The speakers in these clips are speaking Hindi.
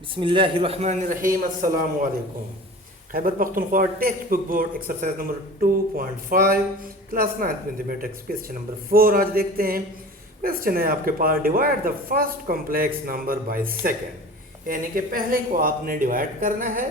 बिस्मिल्लाहिर्रहमानिर्रहीम अस्सलाम वालेकुम। Khyber Pakhtunkhwa text book board exercise number 2.5 class 9th mathematics question number 4 आज देखते हैं। क्वेश्चन है आपके पास, divide the first complex number by second, यानी कि पहले को आपने डिवाइड करना है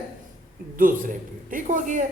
दूसरे पे। ठीक हो गया,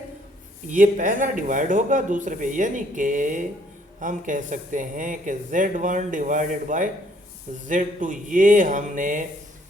ये पहला डिवाइड होगा दूसरे पे, यानी कि हम कह सकते हैं कि Z1 डिवाइडेड बाय Z2, ये हमने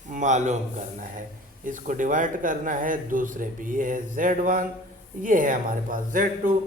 मालूम करना है, इसको डिवाइड करना है दूसरे पे। ये है Z1, ये है हमारे पास Z2।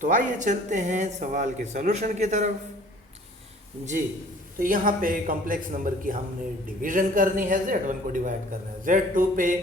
तो आइए चलते हैं सवाल के सॉल्यूशन की तरफ जी। तो यहाँ पे कॉम्प्लेक्स नंबर की हमने डिवीजन करनी है, Z1 को डिवाइड करना है Z2 पे।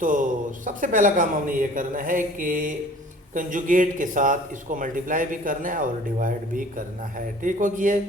तो सबसे पहला काम हमने ये करना है कि कंजुगेट के साथ इसको मल्टीप्लाई भी करना है और डिवाइड भी करना है। ठीक हो गया,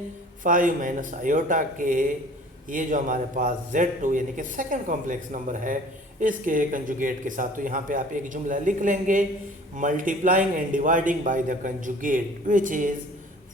5 माइनस आयोटा के ये जो हमारे पास Z2 यानी कि सेकंड कॉम्प्लेक्स नंबर है, इसके कंजुगेट के साथ। तो यहाँ पे आप एक जुमला लिख लेंगे, multiplying and dividing by the conjugate which is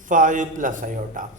5 plus iota.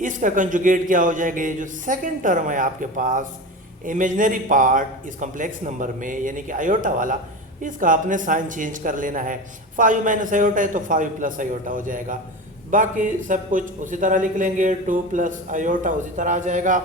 इसका कंजुगेट क्या हो जाएगा, ये जो सेकंड टर्म है आपके पास इमेजिनरी पार्ट इस कॉम्प्लेक्स नंबर में, यानी कि आयोटा वाला, इसका आपने साइन चेंज कर लेना है। 5 माइनस आयोटा है तो 5 प्लस आयोटा हो जाएगा। बाकी सब कुछ उसी तरह लिख लेंगे, 2 प्लस आयोटा उसी तरह आ जाएगा।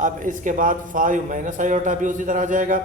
अब इसके बाद 5 माइनस आयोटा भी उसी तरह आ जाएगा।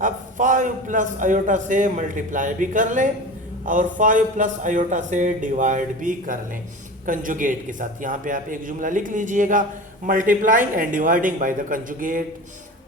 अब 5 प्लस आयोटा से मल्टीप्लाई भी कर लें और 5 प्लस आयोटा से डिवाइड भी कर लें कंजुगेट के साथ। यहाँ पे आप एक जुमला लिख लीजिएगा, multiplying and dividing by the conjugate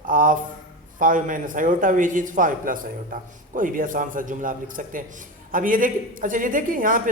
of 5 minus iota which is 5 plus iota. कोई भी आसान सा जुमला आप लिख सकते हैं। अब ये देखिए, अच्छा ये देखिए यहाँ पे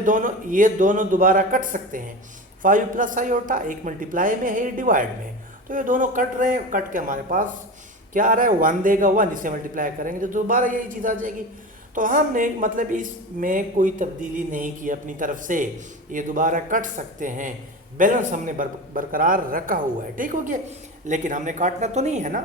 ये दोनों दोबारा कट सकते हैं। 5 प्लस आयोटा एक मल्टीप्लाई में है, एक डिवाइड में है, तो ये दोनों कट रहे हैं। कट के हमारे पास क्या आ रहा है, 1 देगा, 1 इसे मल्टीप्लाई करेंगे तो दोबारा यही चीज़ आ जाएगी। तो हमने मतलब इसमें कोई तब्दीली नहीं की अपनी तरफ से, ये दोबारा कट सकते हैं। बैलेंस हमने बरकरार रखा हुआ है। ठीक हो गया, लेकिन हमने काटना तो नहीं है ना,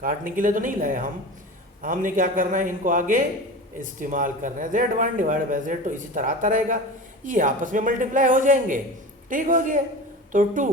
काटने के लिए तो नहीं लाए हमने क्या करना है, इनको आगे इस्तेमाल करना है। Z1 डिवाइड बाय Z2 इसी तरह आता रहेगा, ये आपस में मल्टीप्लाई हो जाएंगे। ठीक हो गया, तो 2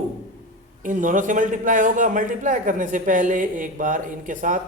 इन दोनों से मल्टीप्लाई होगा। मल्टीप्लाई करने से पहले एक बार इनके साथ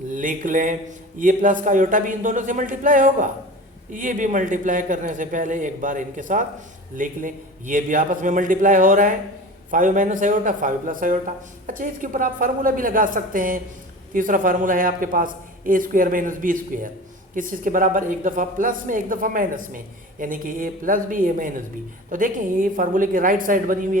लिख लें, ये प्लस का आयोटा भी इन दोनों से मल्टीप्लाई होगा, ये भी मल्टीप्लाई करने से पहले एक बार इनके साथ लिख लें, ये भी आपस में मल्टीप्लाई हो रहा है। 5 माइनस आयोटा 5 प्लस आयोटा। अच्छा, इसके ऊपर आप फार्मूला भी लगा सकते हैं। तीसरा फार्मूला है आपके पास ए स्क्वायर माइनस बी स्क्वायर, किस चीज़ के बराबर, एक दफ़ा प्लस में एक दफ़ा माइनस में, यानी कि ए प्लस बी ए माइनस बी। तो देखें ये फार्मूले की राइट साइड बनी हुई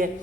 है,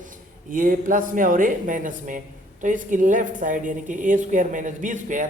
ये प्लस में और ए माइनस में, तो इसकी लेफ्ट साइड यानी कि ए स्क्वायर माइनस बी स्क्वायर,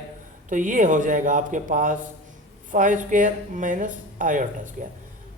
तो ये हो जाएगा आपके पास 5 स्क्वायर माइनस आयोटा स्क्वायर।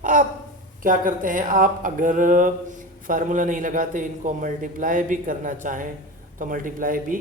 आप क्या करते हैं, आप अगर फार्मूला नहीं लगाते, इनको मल्टीप्लाई भी करना चाहें तो मल्टीप्लाई भी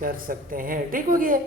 कर सकते हैं। ठीक हो गया,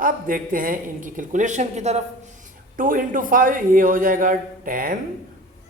अब देखते हैं इनकी कैलकुलेशन की तरफ। 2 इंटू 5 ये हो जाएगा 10,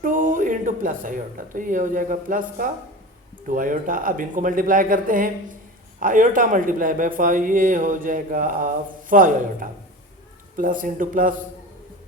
2 इंटू प्लस आयोटा तो ये हो जाएगा प्लस का 2 आयोटा। अब इनको मल्टीप्लाई करते हैं, आयोटा मल्टीप्लाई बाय 5 ये हो जाएगा 5 iota, plus into plus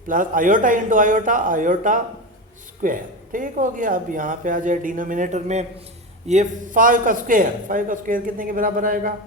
plus iota into iota, iota square. ठीक हो गया, अब यहाँ पे आ जाए डिनोमिनेटर में ये 5 का स्क्वायर, 5 का स्क्वायर कितने के बराबर आएगा,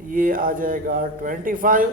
ये आ जाएगा 25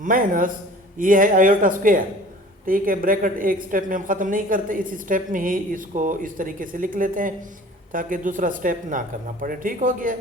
माइनस ये है आयोटा स्क्वायर। ठीक है, ब्रैकेट एक स्टेप में हम ख़त्म नहीं करते, इस स्टेप में ही इसको इस तरीके से लिख लेते हैं ताकि दूसरा स्टेप ना करना पड़े। ठीक हो गया,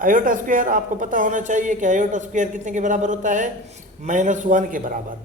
आयोटा स्क्वायर आपको पता होना चाहिए कि आयोटा स्क्वायर कितने के बराबर होता है, -1 के बराबर।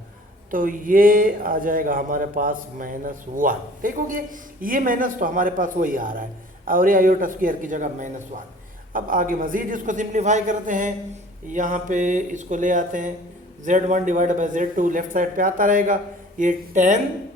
तो ये आ जाएगा हमारे पास -1। ठीक हो गया, ये माइनस तो हमारे पास वही आ रहा है और ये आयोटा स्क्वायर की जगह -1। अब आगे मज़ीद इसको सिंप्लीफाई करते हैं, यहाँ पे इसको ले आते हैं, Z1 divide by Z2 left side पे आता रहेगा, ये 10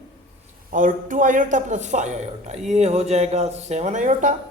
और 2 आयोटा प्लस 5 आयोटा, ये हो जाएगा 7 आयोटा।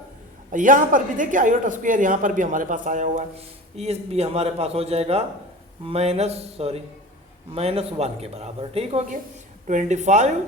यहाँ पर भी देखिए आयोटा स्क्वायर यहाँ पर भी हमारे पास आया हुआ है, ये भी हमारे पास हो जाएगा -1 के बराबर। ठीक हो गया, 25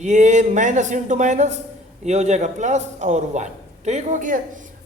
ये माइनस इंटू माइनस ये हो जाएगा प्लस और 1। ठीक हो गया,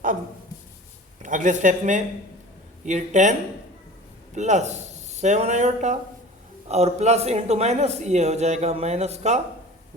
अब अगले स्टेप में ये 10 प्लस 7 आयोटा और प्लस इंटू माइनस ये हो जाएगा माइनस का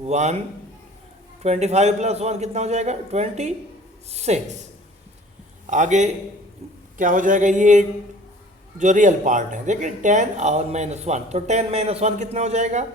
1। 25 प्लस 1 कितना हो जाएगा, 26। आगे क्या हो जाएगा, ये जो रियल पार्ट है। देखिए 10 और -1, तो 10 - 1 कितना हो जाएगा,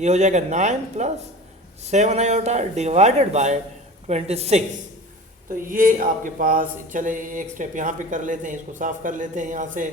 ये हो जाएगा 9 + 7 आयोटा डिवाइडेड बाय 26। तो ये आपके पास, चले एक स्टेप यहाँ पे कर लेते हैं, इसको साफ कर लेते हैं यहाँ से,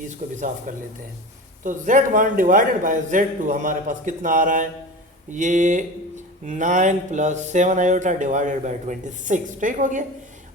इसको भी साफ कर लेते हैं। तो Z1 डिवाइडेड बाय Z2 हमारे पास कितना आ रहा है, ये 9 + 7 आयोटा डिवाइडेड बाय 26, ठीक हो गया।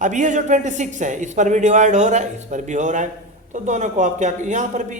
अब ये जो 26 है इस पर भी डिवाइड हो रहा है, इस पर भी हो रहा है, तो दोनों को आप क्या, यहाँ पर भी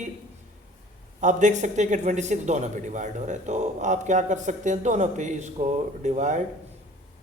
आप देख सकते हैं कि 26 दोनों पे डिवाइड हो रहा है, तो आप क्या कर सकते हैं, दोनों पे इसको डिवाइड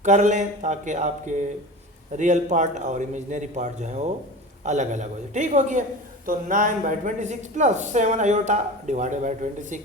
कर लें ताकि आपके रियल पार्ट और इमेजिनरी पार्ट जो है वो अलग अलग हो जाए, ठीक हो गया। तो 9/26 + 7 आयोटा डिवाइडेड बाय 26,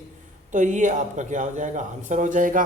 तो ये आपका क्या हो जाएगा, आंसर हो जाएगा।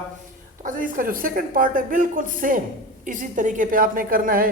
तो अच्छा, इसका जो सेकंड पार्ट है बिल्कुल सेम इसी तरीके पे आपने करना है,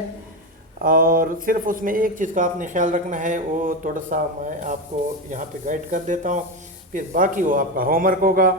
और सिर्फ उसमें एक चीज़ का आपने ख्याल रखना है, वो थोड़ा सा मैं आपको यहाँ पे गाइड कर देता हूँ, फिर बाकी वो आपका होमवर्क होगा।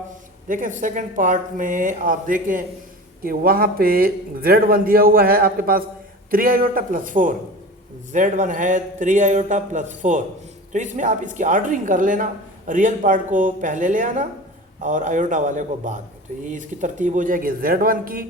देखें सेकंड पार्ट में आप देखें कि वहाँ पे Z1 दिया हुआ है आपके पास 3 आयोटा + 4, Z1 है 3 आयोटा + 4, तो इसमें आप इसकी ऑर्डरिंग कर लेना, रियल पार्ट को पहले ले आना और आयोटा वाले को बाद में, तो ये इसकी तरतीब हो जाएगी Z1 की।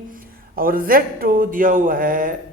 और Z2 दिया हुआ है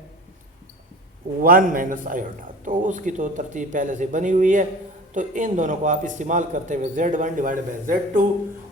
1 - आयोटा, तो उसकी तो तरतीब पहले से बनी हुई है, तो इन दोनों को आप इस्तेमाल करते हुए Z1 डिवाइडेड बाय Z2,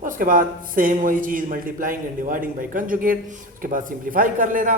उसके बाद सेम वही चीज़ multiplying and dividing by conjugate, उसके बाद सिंप्लीफाई कर लेना,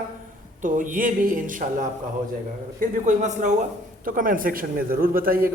तो ये भी इंशाल्लाह आपका हो जाएगा। अगर फिर भी कोई मसला हुआ तो कमेंट सेक्शन में ज़रूर बताइएगा।